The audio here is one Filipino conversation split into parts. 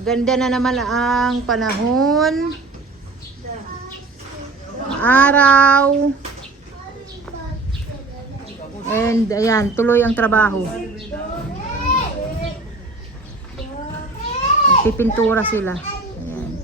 Ganda na naman ang panahon. Araw. And ayan, tuloy ang trabaho. Pipintura sila. Ayan.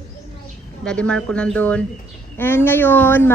Daddy Marco nandun. And ngayon,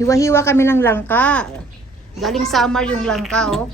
hiwa-hiwa kami ng langka. Galing summer yung langka, oh.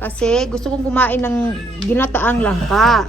Kasi gusto kong kumain ng ginataang langka.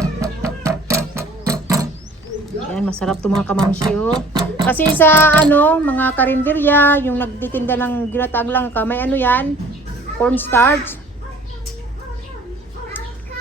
Ayan, masarap to mga kamamsi, oh. Kasi sa mga karinderya, yung nagtitinda ng ginataang langka, may yan, cornstarch.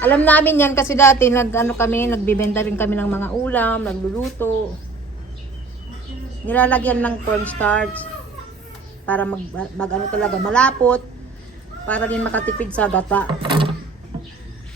Alam namin yan kasi dati nagbibenta rin kami ng mga ulam, nagluluto. Nilalagyan ng cornstarch para talaga malapot, para din makatipid sa gata.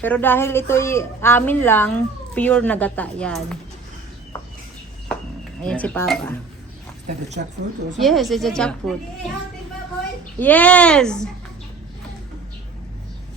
Pero dahil ito'y amin lang, pure na gata yan. Ayan si Papa. Is that a jackfruit or something? Yes, it's a jackfruit. Yes!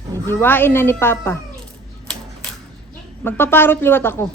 Hiwain na ni Papa. Magpaparot liwat ako.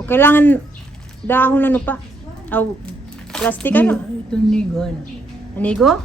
O kailangan dahon pa. Plastic Ito nigo. Anigo?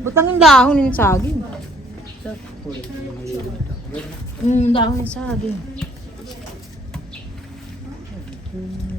Butang yung dahon yung saging. Dahon yung saging.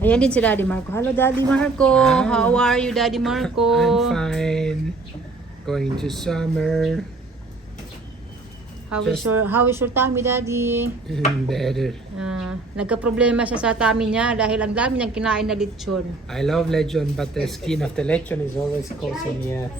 Ayan din si Daddy Marco. Hello, Daddy Marco. How are you, Daddy Marco? I'm fine. Going to summer. How is your tummy, Daddy? Better. Nagka-problema siya sa tummy niya dahil ang dami niyang kinain na lechon. I love lechon, but the skin of the lechon is always causing me.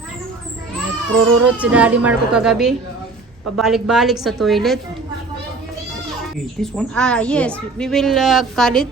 Prururot si Daddy Marco kagabi. Pabalik-balik sa toilet. This one? Yes. We will cut it.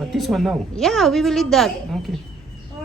But this one now. Yeah, we will eat that. Okay.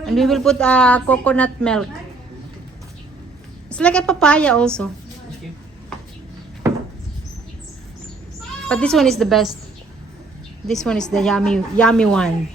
And we will put coconut milk. It's like a papaya also. But this one is the best. This one is the yummy one.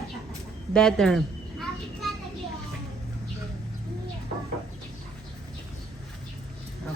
Better.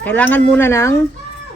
Kailangan muna ng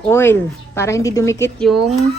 oil para hindi dumikit yung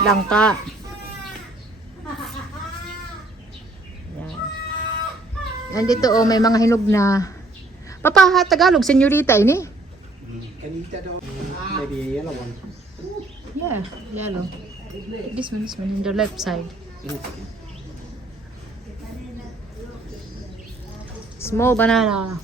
langka. Yan. Andito may mga hinog na. Papa, Tagalog, senyorita ini. Can you eat that one? Maybe a yellow one. Yeah, yellow. This one on the left side. Small banana.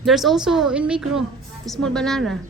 There's also in Migros, small banana.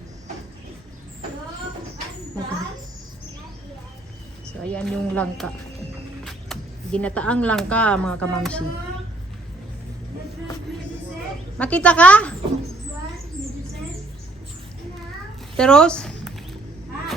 Okay. So ayan yung langka. Ginataang langka mga kamamsi. Makita ka? Teros?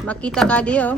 Makita ka diyo.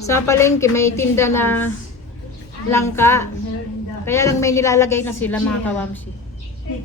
Sa palengke may tinda na langka. Kaya lang may nilalagay na sila mga kawamsi. I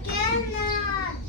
cannot.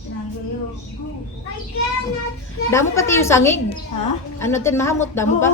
Damo pati yung sangig. Ha? Ano din mahamot damo ba?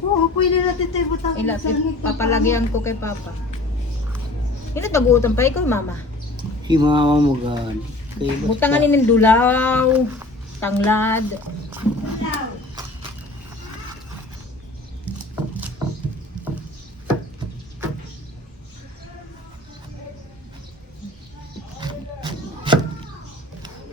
Oo, pwede natin tayo butang. Papalagyan ko kay Papa. Ito pag-uutang pa ikaw, Mama. Si mama mo gan. Butangan ni ng dulaw, tanglad.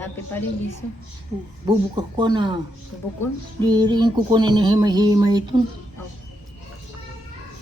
Api pa rin liso. Bubuka ko na. Bukon. Dirin ko ko na himay-himay ito.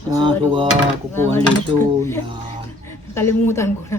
Sa suga kukuha liso. Yan. Kalimutan ko na.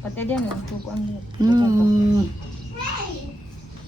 Pati din, tukuan mo.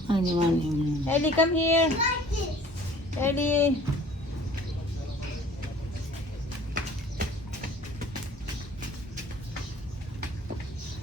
Ano man yun. Ellie, come here. Ellie.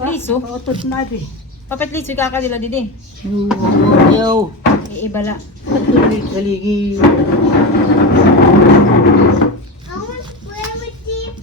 Liso? Otot na ito. Papat liso, kakalila din eh. Ayaw. Iibala. Patuloy kaligi.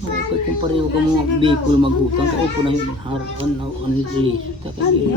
Kaya kung pareho ka mga bikol magutang ka upo na harapan na ang liso. Kakagi.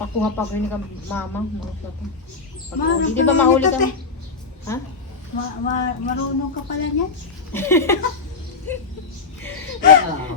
Pakuha pa ko ni ka mama. Marunong Hindi ba pala mahuli nito, ka? te. Ha? Marunong ka pala niyan.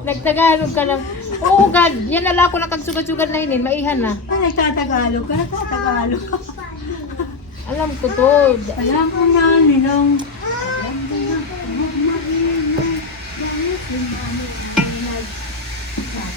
Nagtagalog ka lang. Oo, God. Yan nala ako nakagsugad-sugad na yun. Maihan na. Ay, nagtatagalog ka. Nagtatagalog ka. Alam ko to. Alam ko na, Ninong.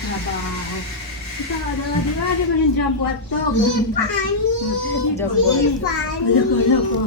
Trabaho. Di ba yung jumbo at to? Jumbo.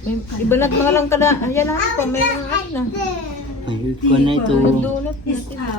May ibalat mga lang kada. Ayan na pa. May mga na. Ay, ko na ito. Nagdunot.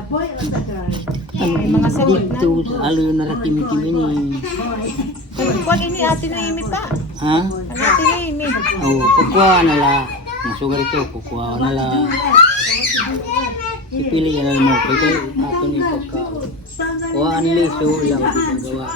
Boy, o sa girl? May mga sawit na. Dito, alo yung narakimi-kimi ni. Huwag ini ate na imi pa. Ha? Ang ate na imi. Oo, kukuha na la. Masugar ito, kukuha na la. Ipili yan mo. Kaya ako ni pagka. Kuha ang liso, lang ginagawa.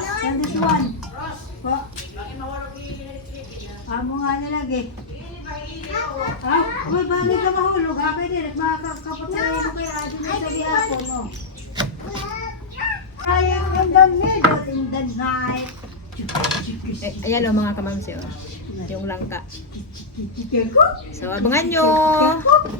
This one. Po. Amo nga na lagi. Uy, balik ka mahulog. Akay din. Makakapatay mo kaya atin na sa gihapon mo. Sayang in the middle in the night. Ayan o mga kamamsi o. Yung langka. So abangan nyo.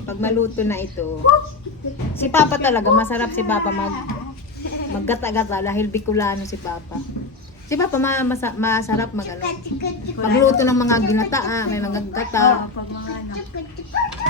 Pag maluto na ito. Si Papa talaga. Masarap si Papa maggata-gata dahil Bicolano si Papa. Si Papa masarap magluto ng mga ginata, may mga gata.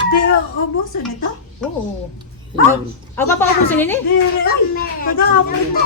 Teo, ubuso nito? Oo. Papa ubusin ini. Ay, kadapon ito.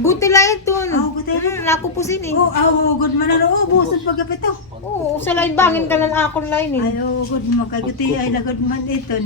Buti lang ito. Buti lang. Nakupusin eh. Good man na ubuson pagkapit ito. Oo, sa lain bangin ka lang akong lain eh. Ay, good mo. Kaguti ay lagod man ito.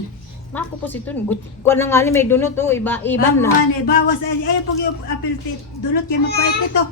Nakupos ito. Kuha na nga ni may dunot oh, iban na. Bawas ay pag apil dunot kayo magpait ito.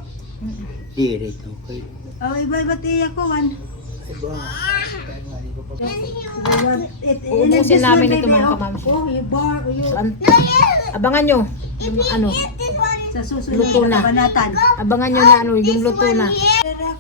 Diri ito. Iba-iba tiya ko, man. Uubusin namin ito mga kamamsi. Abangan nyo. Yung ano, Sa susunod luto na. kabanatan. Abangan nyo na ano, yung luto na.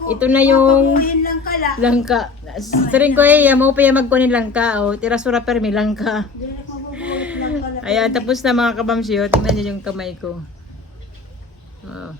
Ito na yung Pakuhin lang kala. langka. Saring ko eh, mo pa yung magkunin langka. O, tirasura per may langka. Mabubuhat lang kala. Ayan, tapos na mga kabamsi. O, tingnan nyo yung kamay ko. Oh.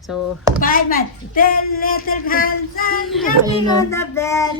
So, Bye, man. Ten little hands and jumping on the bed.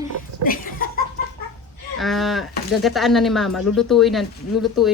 gagataan na ni Mama. Lulutuin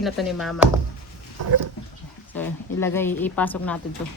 na to ni Mama. So, ipasok natin to.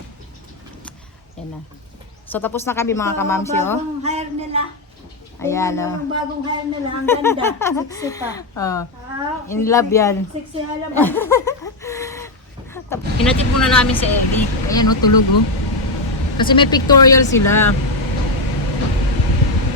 Ayan na. So, tapos na kami mga kamamsi, oh. Bagong hair nila. Ayan, oh. Ang bagong hair nila. Ang ganda. Sexy pa. Oh, in love yan. Sexy alam. Inatid muna namin si Ellie. Ayan, oh, tulog, oh. Kasi may pictorial sila.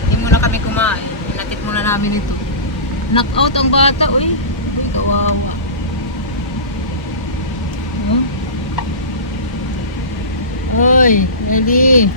Hindi muna kami kumain. Inatid muna namin ito. Knock out ang bata, uy. Uy, kawawa. Oh. Hoy, Ellie.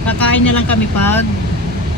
Kakain na lang kami pag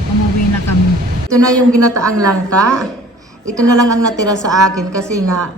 umuwi na kami. Ito na yung ginataang langka. Ito na lang ang natira sa akin kasi nga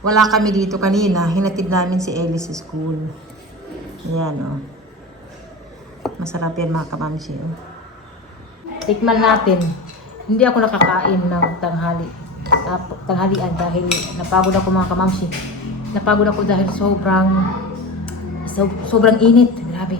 wala kami dito kanina. Hinatid namin si Ellie sa school. Ayan, oh. Masarap yan mga kamamsi, oh. Tikman natin. Hindi ako nakakain ng tanghalian dahil napagod ako mga kamamsi. Napagod ako dahil sobrang init. Grabe.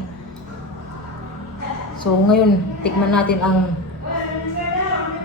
So ngayon, tikman natin ang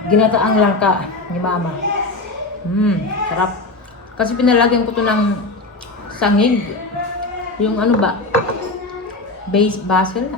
ginataang langka ni Mama. Sarap. Kasi pinalagyan ko to ng sangig. Yung ano ba? Basil.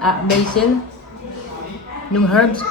Yung herbs.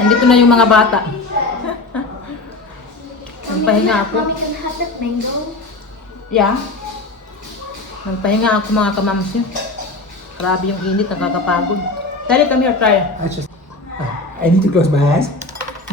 Nandito na yung mga bata. Nagpahinga ako. Yeah. Nagpahinga ako mga kamamsi. Grabe yung init, nakakapagod. Tali, come here, try. I need to close my eyes.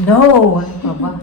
No! Ano ka ba?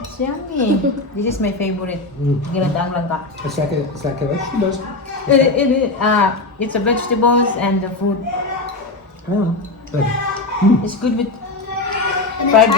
It's yummy. This is my favorite. Ginataang langka. It's like a vegetables. It's a vegetables and the fruit. Oh, like, It's good with fried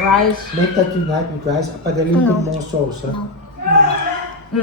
rice. make that tonight with rice. But a little bit more sauce. Huh?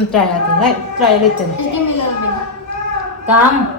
Try natin. Try a little. Just give me a little bit. Come.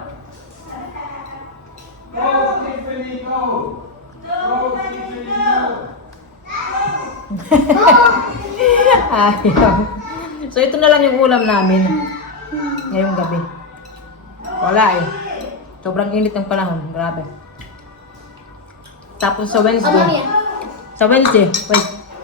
Ayaw. So ito na lang yung ulam namin ngayong gabi. Wala eh. Sobrang init ng panahon. Grabe. Tapos sa Ano Wednesday. yan?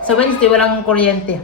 Sa Wednesday walang kuryente.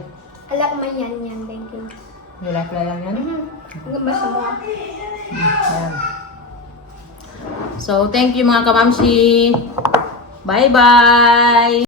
Alak man yan. Thank you. Wala pala lang yan. Hanggang basta mo. Ayan. So thank you mga kamamshi. Bye-bye!